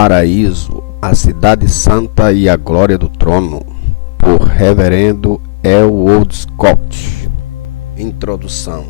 Paraíso, a Cidade Santa e a Glória do Trono, por Reverendo Elwood Scott. Introdução.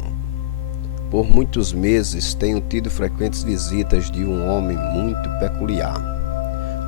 Por muitos meses tenho tido frequentes visitas de um homem muito peculiar.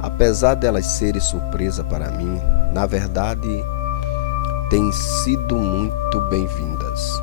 Apesar delas serem surpresa para mim, na verdade, têm sido muito bem-vindas.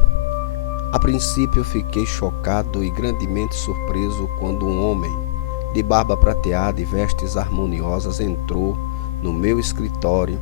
A princípio fiquei chocado e grandemente surpreso quando um homem de barba prateada e vestes harmoniosas entrou no meu escritório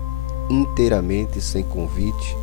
inteiramente sem convite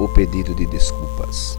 ou pedido de desculpas.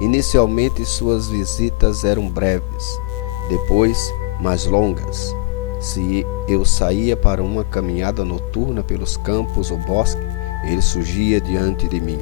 Inicialmente suas visitas eram breves, depois mais longas. Se eu saía para uma caminhada noturna pelos campos ou bosque, ele surgia diante de mim,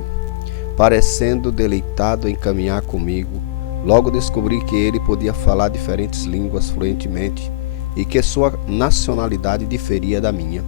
parecendo deleitado em caminhar comigo. Logo descobri que ele podia falar diferentes línguas fluentemente e que sua nacionalidade diferia da minha.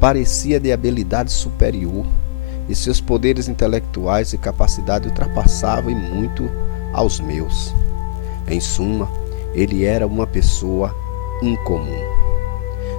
Parecia de habilidade superior e seus poderes intelectuais e capacidade ultrapassavam em muito aos meus. Em suma, ele era uma pessoa incomum.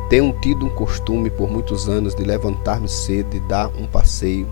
Tenho tido um costume por muitos anos de levantar-me cedo e dar um passeio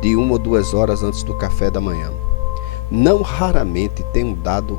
de 1 ou 2 horas antes do café da manhã. Não raramente tenho dado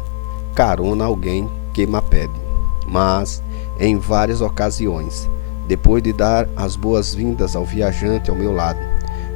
carona a alguém que me pede, mas em várias ocasiões, depois de dar as boas-vindas ao viajante ao meu lado,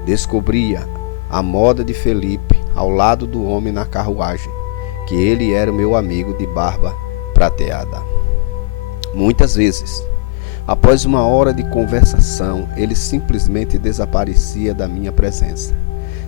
descobria a moda de Felipe ao lado do homem na carruagem, que ele era meu amigo de barba prateada. Muitas vezes, após 1 hora de conversação, ele simplesmente desaparecia da minha presença,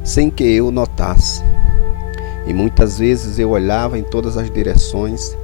sem que eu notasse. E muitas vezes eu olhava em todas as direções,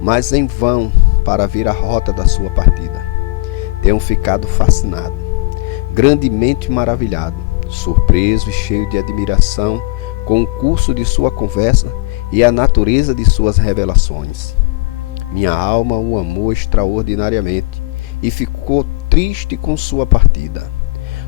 mas em vão para ver a rota da sua partida. Tenho ficado fascinado, grandemente maravilhado, surpreso e cheio de admiração com o curso de sua conversa e a natureza de suas revelações. Minha alma o amou extraordinariamente e ficou triste com sua partida.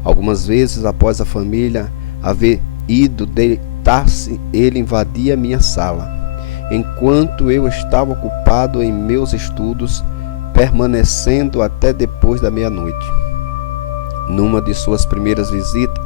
Algumas vezes, após a família haver ido deitar-se, ele invadia minha sala, enquanto eu estava ocupado em meus estudos, permanecendo até depois da meia-noite. Numa de suas primeiras visitas,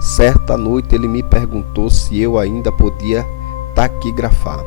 certa noite ele me perguntou se eu ainda podia taquigrafar.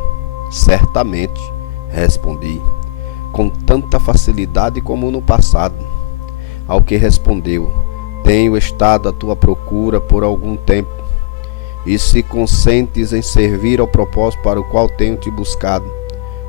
Certamente, respondi, com tanta facilidade como no passado. Ao que respondeu: tenho estado à tua procura por algum tempo, e se consentes em servir ao propósito para o qual tenho te buscado,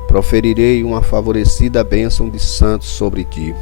proferirei uma favorecida bênção de santos sobre ti.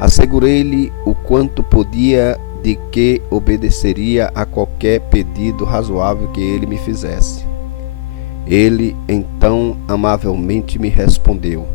Assegurei-lhe o quanto podia de que obedeceria a qualquer pedido razoável que ele me fizesse. Ele então amavelmente me respondeu: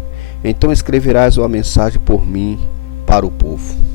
então escreverás uma mensagem por mim para o povo.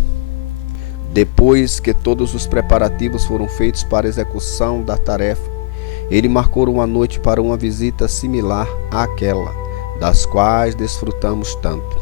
Depois que todos os preparativos foram feitos para a execução da tarefa, ele marcou uma noite para uma visita similar àquela, das quais desfrutamos tanto,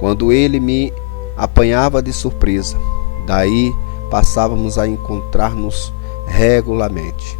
quando ele me apanhava de surpresa. Daí passávamos a encontrar-nos regularmente,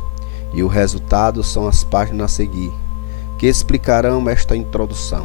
e o resultado são as páginas a seguir, que explicarão esta introdução.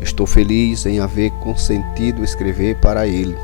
Estou feliz em haver consentido escrever para ele.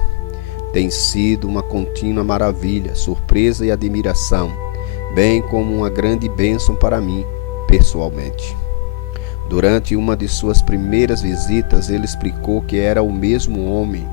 Tem sido uma contínua maravilha, surpresa e admiração, bem como uma grande bênção para mim, pessoalmente. Durante uma de suas primeiras visitas, ele explicou que era o mesmo homem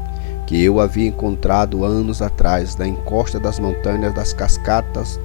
que eu havia encontrado anos atrás na encosta das montanhas das Cascatas,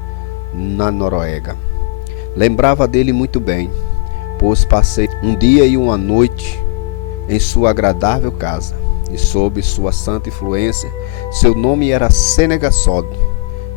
na Noruega. Lembrava dele muito bem, pois passei um dia e uma noite em sua agradável casa, e sob sua santa influência, seu nome era Senegasod,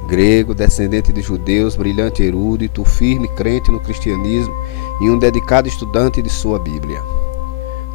grego, descendente de judeus, brilhante erudito, firme crente no cristianismo e um dedicado estudante de sua Bíblia.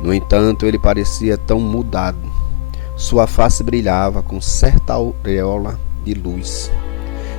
No entanto, ele parecia tão mudado. Sua face brilhava com certa auréola de luz,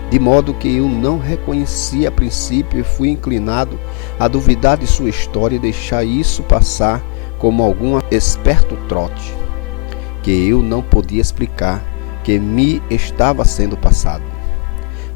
de modo que eu não reconheci a princípio e fui inclinado a duvidar de sua história e deixar isso passar como algum esperto trote, que eu não podia explicar, que me estava sendo passado.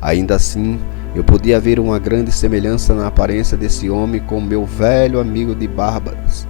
Ainda assim, eu podia ver uma grande semelhança na aparência desse homem com meu velho amigo de barbas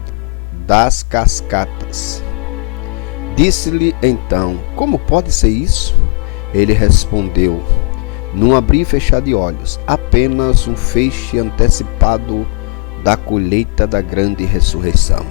das Cascatas. Disse-lhe então: Como pode ser isso? Ele respondeu: Num abrir e fechar de olhos, apenas um feixe antecipado da colheita da grande ressurreição.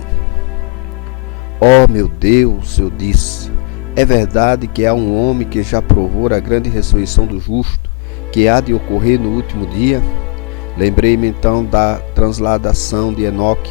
Oh meu Deus, eu disse, é verdade que há um homem que já provou a grande ressurreição do justo, que há de ocorrer no último dia? Lembrei-me então da transladação de Enoque,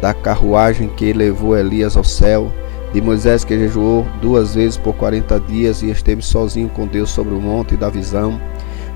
da carruagem que levou Elias ao céu, de Moisés que jejuou 2 vezes por 40 dias e esteve sozinho com Deus sobre o monte da visão,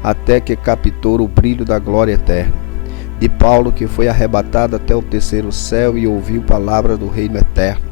até que captou o brilho da glória eterna, de Paulo que foi arrebatado até o 3º céu e ouviu palavras do reino eterno.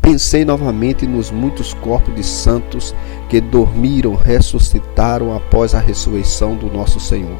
Pensei novamente nos muitos corpos de santos que dormiram, ressuscitaram após a ressurreição do nosso Senhor.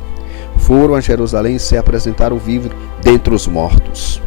Foram a Jerusalém e se apresentaram vivos dentre os mortos.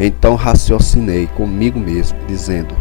Então raciocinei comigo mesmo, dizendo: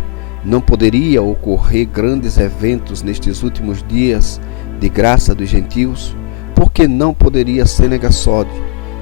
não poderia ocorrer grandes eventos nestes últimos dias de graça dos gentios? Por que não poderia Senegasode,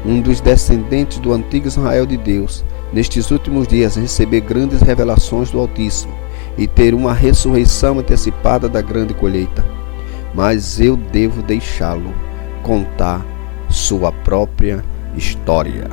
um dos descendentes do antigo Israel de Deus, nestes últimos dias receber grandes revelações do Altíssimo e ter uma ressurreição antecipada da grande colheita? Mas eu devo deixá-lo contar sua própria história.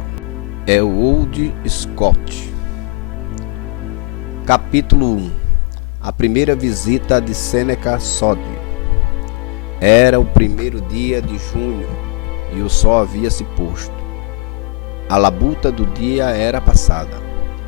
Walter Scott. Capítulo 1. A primeira visita de Senegasode. Era o 1º dia de junho e o sol havia se posto. A labuta do dia era passada.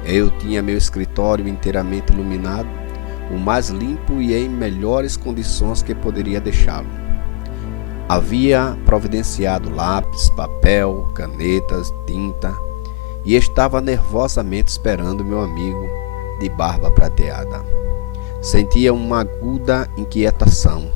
Eu tinha meu escritório inteiramente iluminado, o mais limpo e em melhores condições que poderia deixá-lo. Havia providenciado lápis, papel, canetas, tinta e estava nervosamente esperando meu amigo de barba prateada. Sentia uma aguda inquietação,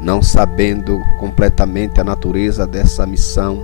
não sabendo completamente a natureza dessa missão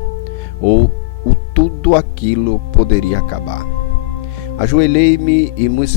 ou tudo aquilo poderia acabar. Ajoelhei-me e muito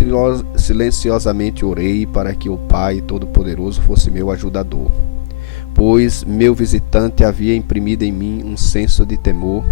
silenciosamente orei para que o Pai Todo-Poderoso fosse meu ajudador, pois meu visitante havia imprimido em mim um senso de temor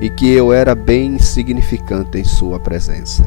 e que eu era bem insignificante em sua presença.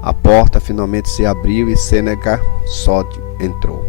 A porta finalmente se abriu e Senegasode entrou.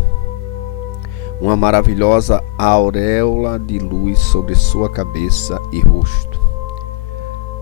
Uma maravilhosa auréola de luz sobre sua cabeça e rosto.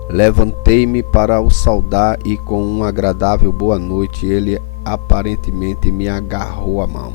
Levantei-me para o saudar e com uma agradável boa noite ele aparentemente me agarrou a mão.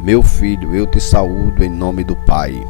Meu filho, eu te saúdo em nome do Pai.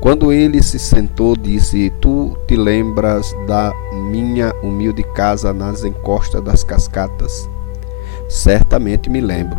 Quando ele se sentou, disse: tu te lembras da minha humilde casa nas encostas das cascatas? Certamente me lembro,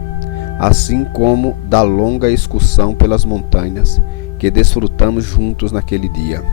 assim como da longa excursão pelas montanhas que desfrutamos juntos naquele dia,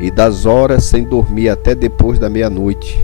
e das horas sem dormir até depois da meia-noite,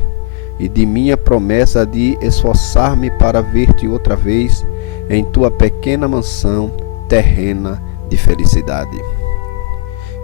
e de minha promessa de esforçar-me para ver-te outra vez em tua pequena mansão terrena de felicidade.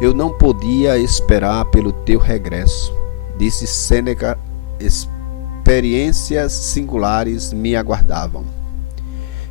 Eu não podia esperar pelo teu regresso, disse Sêneca. Experiências singulares me aguardavam.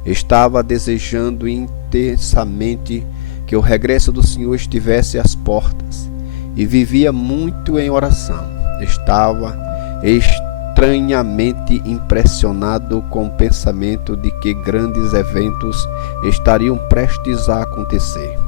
Estava desejando intensamente que o regresso do Senhor estivesse às portas e vivia muito em oração. Estava estranhamente impressionado com o pensamento de que grandes eventos estariam prestes a acontecer,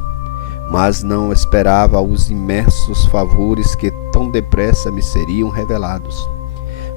mas não esperava os imensos favores que tão depressa me seriam revelados.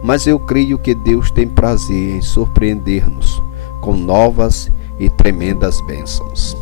Mas eu creio que Deus tem prazer em surpreender-nos com novas e tremendas bênçãos.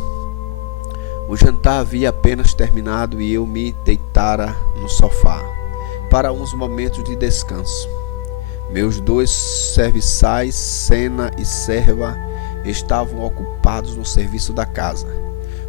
O jantar havia apenas terminado e eu me deitara no sofá para uns momentos de descanso. Meus 2 serviçais, Sena e Serva, estavam ocupados no serviço da casa,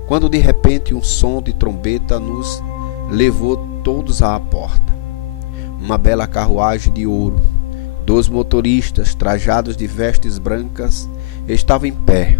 quando de repente um som de trombeta nos levou todos à porta. Uma bela carruagem de ouro, 2 motoristas trajados de vestes brancas estavam em pé,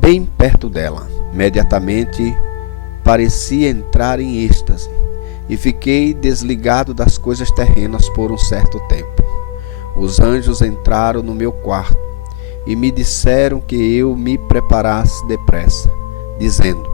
bem perto dela. Imediatamente parecia entrar em êxtase e fiquei desligado das coisas terrenas por um certo tempo. Os anjos entraram no meu quarto e me disseram que eu me preparasse depressa, dizendo: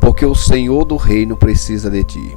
porque o Senhor do reino precisa de ti.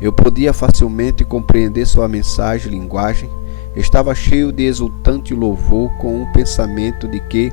Eu podia facilmente compreender sua mensagem e linguagem estava cheio de exultante louvor, com o pensamento de que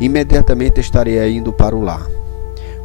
imediatamente estaria indo para o lar.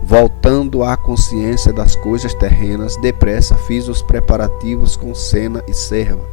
Voltando à consciência das coisas terrenas, depressa fiz os preparativos com Sena e Serva,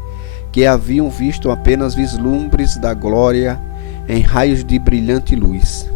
que haviam visto apenas vislumbres da glória em raios de brilhante luz,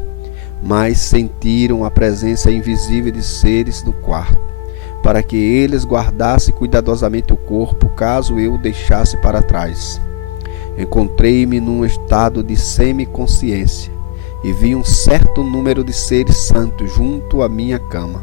mas sentiram a presença invisível de seres no quarto, para que eles guardassem cuidadosamente o corpo, caso eu o deixasse para trás. Encontrei-me num estado de semiconsciência e vi um certo número de seres santos junto à minha cama,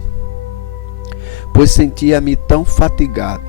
pois sentia-me tão fatigado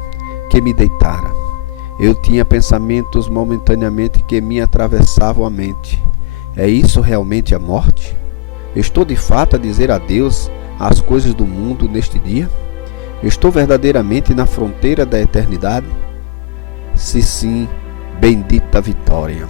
que me deitara. Eu tinha pensamentos momentaneamente que me atravessavam a mente. É isso realmente a morte? Estou de fato a dizer adeus às coisas do mundo neste dia? Estou verdadeiramente na fronteira da eternidade? Se sim, bendita vitória.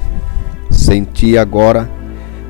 Senti agora,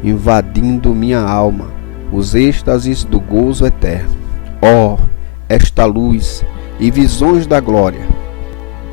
invadindo minha alma, os êxtases do gozo eterno. Oh, esta luz e visões da glória,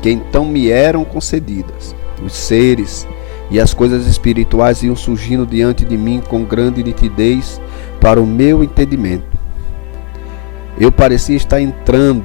que então me eram concedidas. Os seres e as coisas espirituais iam surgindo diante de mim com grande nitidez para o meu entendimento. Eu parecia estar entrando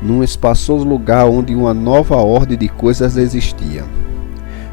num espaçoso lugar onde uma nova ordem de coisas existia.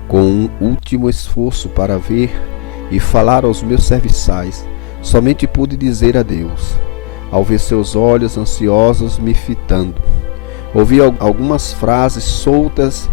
Com um último esforço para ver e falar aos meus serviçais, somente pude dizer adeus, ao ver seus olhos ansiosos me fitando. Ouvi algumas frases soltas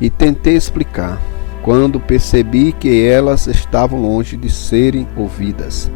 e tentei explicar, quando percebi que elas estavam longe de serem ouvidas,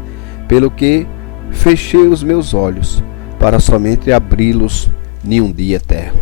pelo que fechei os meus olhos, para somente abri-los em um dia eterno.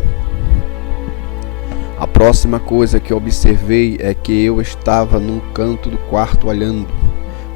A próxima coisa que observei é que eu estava num canto do quarto olhando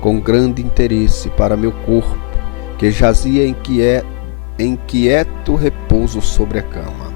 com grande interesse para meu corpo, que jazia em quieto repouso sobre a cama.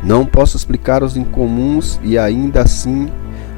Não posso explicar os incomuns e ainda assim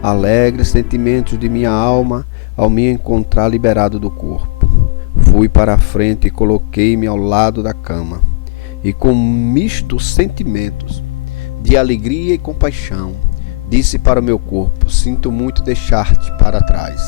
alegres sentimentos de minha alma ao me encontrar liberado do corpo. Fui para a frente e coloquei-me ao lado da cama, e com mistos sentimentos de alegria e compaixão, disse para o meu corpo: sinto muito deixar-te para trás,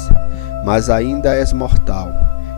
mas ainda és mortal,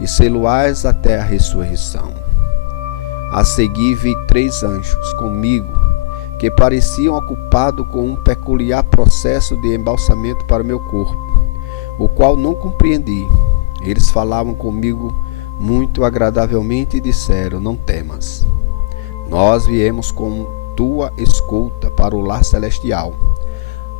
e sê-lo-ás até a ressurreição. A seguir vi 3 anjos comigo, que pareciam ocupados com um peculiar processo de embalsamento para o meu corpo, o qual não compreendi. Eles falavam comigo muito agradavelmente e disseram: não temas. Nós viemos com tua escolta para o lar celestial,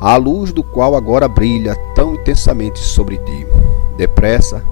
a luz do qual agora brilha tão intensamente sobre ti. Depressa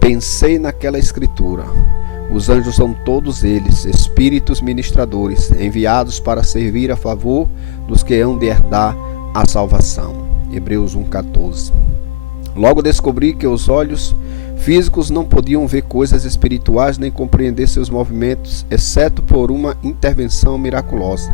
pensei naquela escritura: os anjos são todos eles espíritos ministradores, enviados para servir a favor dos que hão de herdar a salvação. Hebreus 1,14. Logo descobri que os olhos físicos não podiam ver coisas espirituais nem compreender seus movimentos, exceto por uma intervenção miraculosa,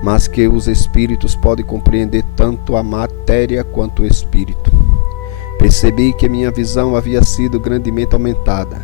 mas que os espíritos podem compreender tanto a matéria quanto o espírito. Percebi que minha visão havia sido grandemente aumentada,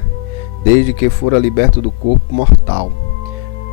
desde que fora liberto do corpo mortal.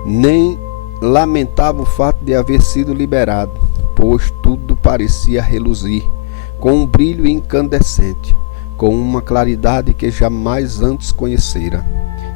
Nem lamentava o fato de haver sido liberado, pois tudo parecia reluzir, com um brilho incandescente, com uma claridade que jamais antes conhecera.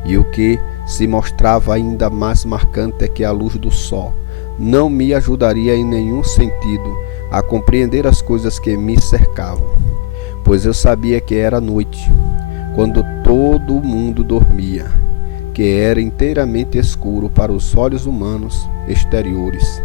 E o que se mostrava ainda mais marcante é que a luz do sol não me ajudaria em nenhum sentido a compreender as coisas que me cercavam, pois eu sabia que era noite, quando todo o mundo dormia, que era inteiramente escuro para os olhos humanos exteriores,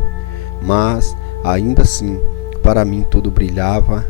mas ainda assim para mim tudo brilhava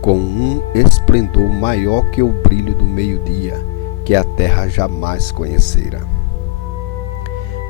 com um esplendor maior que o brilho do meio-dia, que a terra jamais conhecera.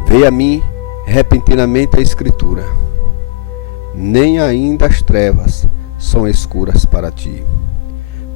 Veio a mim repentinamente a escritura: nem ainda as trevas são escuras para ti,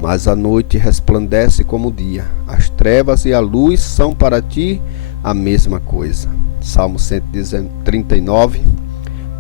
mas a noite resplandece como o dia. As trevas e a luz são para ti a mesma coisa. Salmo 139,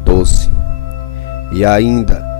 12. E ainda: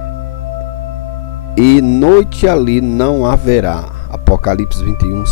e noite ali não haverá. Apocalipse 21,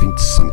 25.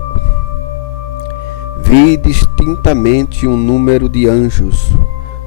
Vi distintamente um número de anjos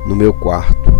no meu quarto,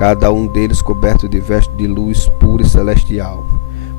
cada um deles coberto de veste de luz pura e celestial.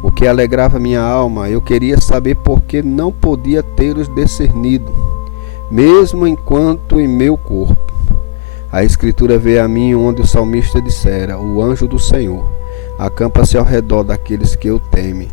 O que alegrava minha alma, eu queria saber por que não podia tê-los discernido, mesmo enquanto em meu corpo. A Escritura veio a mim onde o salmista dissera: o anjo do Senhor acampa-se ao redor daqueles que o temem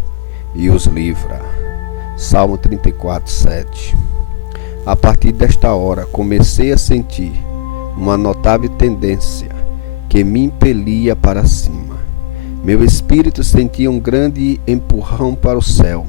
e os livra. Salmo 34, 7. A partir desta hora comecei a sentir uma notável tendência que me impelia para cima. Meu espírito sentia um grande empurrão para o céu,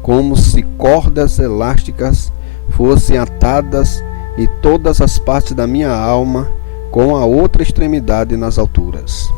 como se cordas elásticas fossem atadas e todas as partes da minha alma com a outra extremidade nas alturas.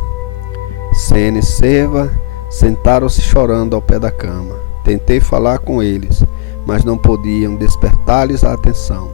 Sene e Serva sentaram-se chorando ao pé da cama. Tentei falar com eles, mas não podiam despertar-lhes a atenção.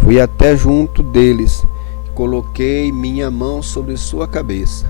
Fui até junto deles e coloquei minha mão sobre sua cabeça,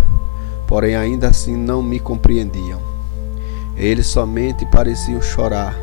porém ainda assim não me compreendiam. Eles somente pareciam chorar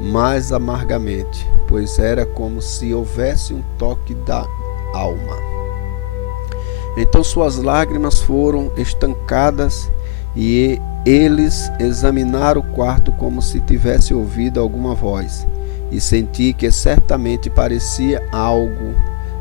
mais amargamente, pois era como se houvesse um toque da alma. Então suas lágrimas foram estancadas e eles examinaram o quarto como se tivesse ouvido alguma voz, e senti que certamente parecia algo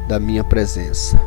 da minha presença.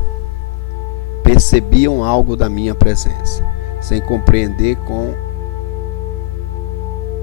Percebiam algo da minha presença, sem compreender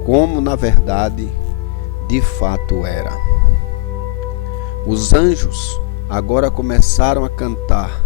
como na verdade de fato era. Os anjos agora começaram a cantar,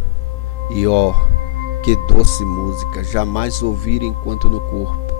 e que doce música jamais ouvira enquanto no corpo.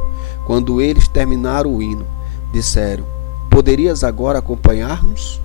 Quando eles terminaram o hino, disseram: poderias agora acompanhar-nos?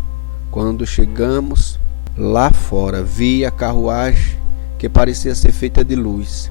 Quando chegamos lá fora, vi a carruagem que parecia ser feita de luz.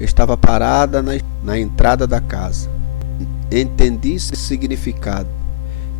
Estava parada na entrada da casa. Entendi seu significado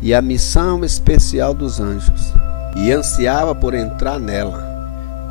e a missão especial dos anjos, e ansiava por entrar nela,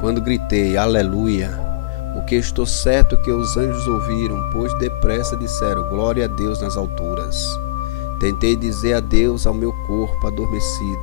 quando gritei: aleluia! O que estou certo que os anjos ouviram, pois depressa disseram: glória a Deus nas alturas. Tentei dizer adeus ao meu corpo adormecido,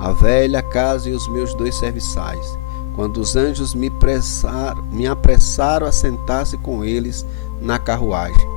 a velha casa e os meus 2 serviçais, quando os anjos me apressaram a sentar-se com eles na carruagem.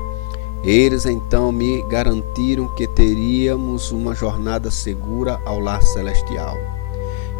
Eles então me garantiram que teríamos uma jornada segura ao lar celestial.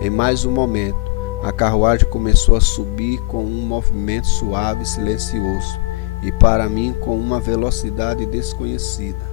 Em mais um momento, a carruagem começou a subir com um movimento suave e silencioso, e para mim com uma velocidade desconhecida.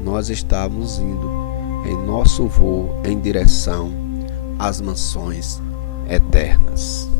Nós estávamos indo em nosso voo em direção às mansões eternas.